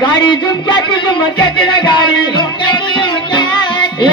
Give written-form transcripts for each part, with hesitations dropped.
गाडी झुमक्याची झुमक्याची ना गाडी झुमक्याची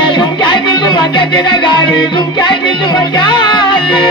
झुमक्याची ना गाडी झुमक्याची झुमक्याची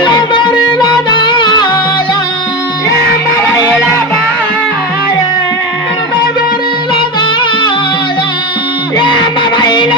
गाडी झुमक्याची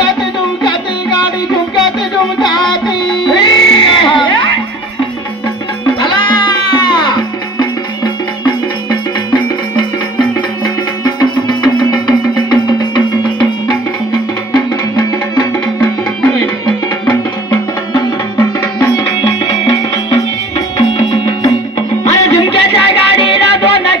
झुमक्याची गाडी झुमक्याची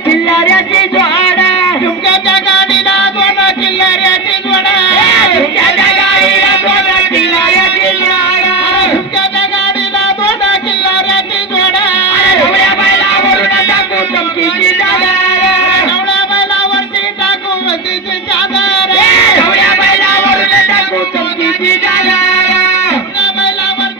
झुमक्याची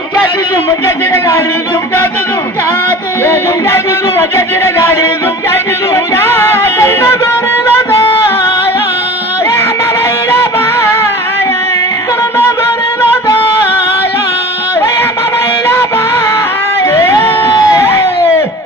झुमक्याची झुमक्याची गाडी झुमक्याची झुमक्याची गाडी झुमक्याची झुमक्याची ना गाडी झुमक्याची झुमक्याची झुमक्याची झुमक्याची ना गाडी झुमक्याची झुमक्याची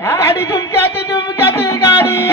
गाडी झुमक्याची झुमक्याची गाडी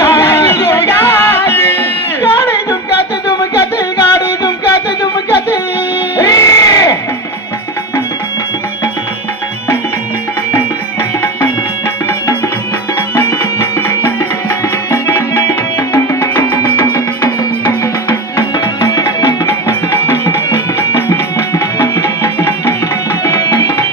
गाडी झुमक्याची झुमक्याची गाडी झुमक्याची झुमक्याची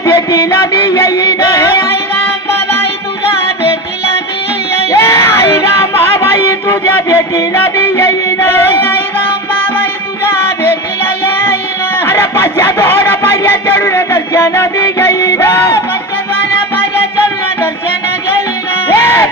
भेटीला मी येईन आई रामबाबाई तुझ्या भेटीला मी येईन आई रामबाबाई तुझ्या भेटीला मी येईन आई रामबाबाई तुझ्या भेटीला येईन अरे पाचशा दोन पाहिजे चढून दर्शन मी घेईन पाचशा दोन पाहिजे चढून दर्शन घेईन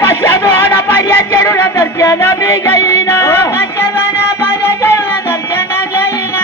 पाचशा दोन पाहिजे चढून दर्शन मी घेईन पाचशा दोन पाहिजे चढून दर्शन घेईन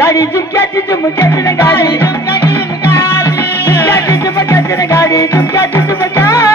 गाडी झुमक्याची झुमक्याची ना गाडी झुमक्याची झुमक्याची ना गाडी झुमक्याची झुमक्याची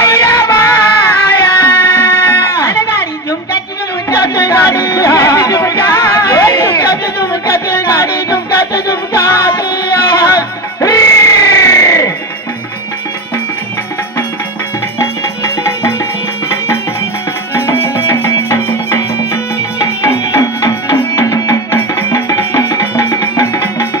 गाडी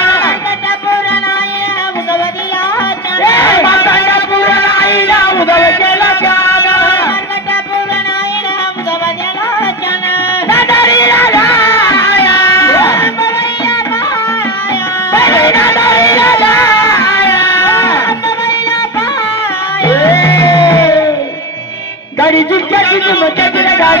झुमक्याची झुमक्याची ना गाडी झुमक्याची झुमक्याची ना गाडी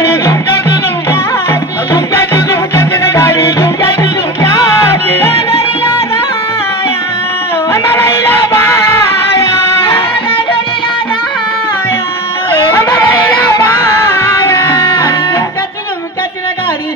झुमक्याची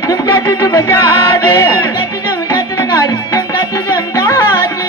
झुमक्याची झुमक्याची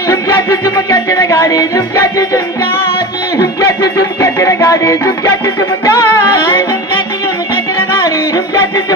झुमक्याची झुमक्याची ना गाडी झुमक्याची झुमक्याची झुमक्याची झुमक्याची ना गाडी झुमक्याची झुमक्याची झुमक्याची झुमक्याची ना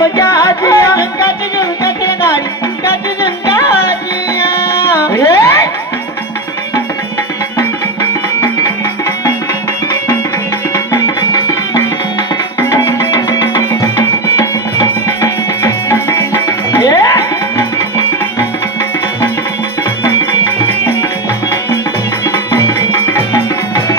झुमक्याची झुमक्याची झुमक्याची गाडी झुमक्याची झुमक्याची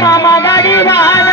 मामा गाडी वाहन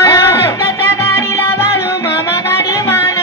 झुमक्याच्या गाडीला बाळू मामा गाडी मान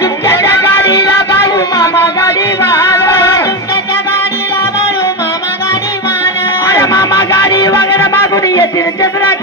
झुमक्याच्या गाडीला बाळू मामा गाडी वाहन झुमक्याच्या गाडीला बाळू मामा गाडी मान अरे मामा गाडी वगैरे मागून येतील चंद्रकांत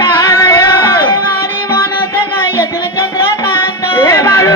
गाडी मान सगळं येथील चंद्रकांत हे बाळू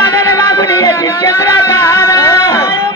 वगैरे मागून येतील चंद्रकांत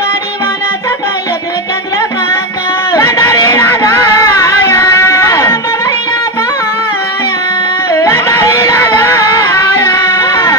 गाडी मान सगळं येथील चंद्रकांत पंढरीला जाया अंबाबाईला पाया पंढरीला जाया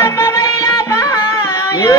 अंबाबाईला पाया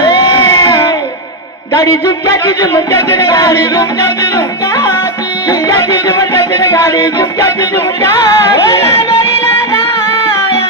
गाडी झुमक्याची झुमक्याची गाडी झुमक्याची झुमक्याची झुमक्याची झुमक्याची गाडी झुमक्याची झुमक्याची लोरीला जाया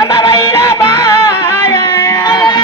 अंबाबाईला बाया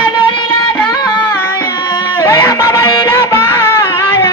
लोरीला जाया अंबाबाईला बाया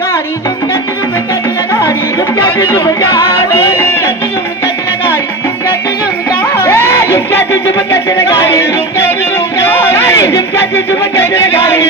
गाडी झुमक्याची झुमक्याची गाडी झुमक्याची झुमक्याची झुमक्याची गाडी झुमक्याची झुमक्याची झुमक्याची झुमक्याची गाडी झुमक्याची झुमक्याची झुमक्याची गाडी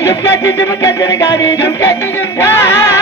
झुमक्याची झुमक्याची गाडी झुमक्याची झुमक्याची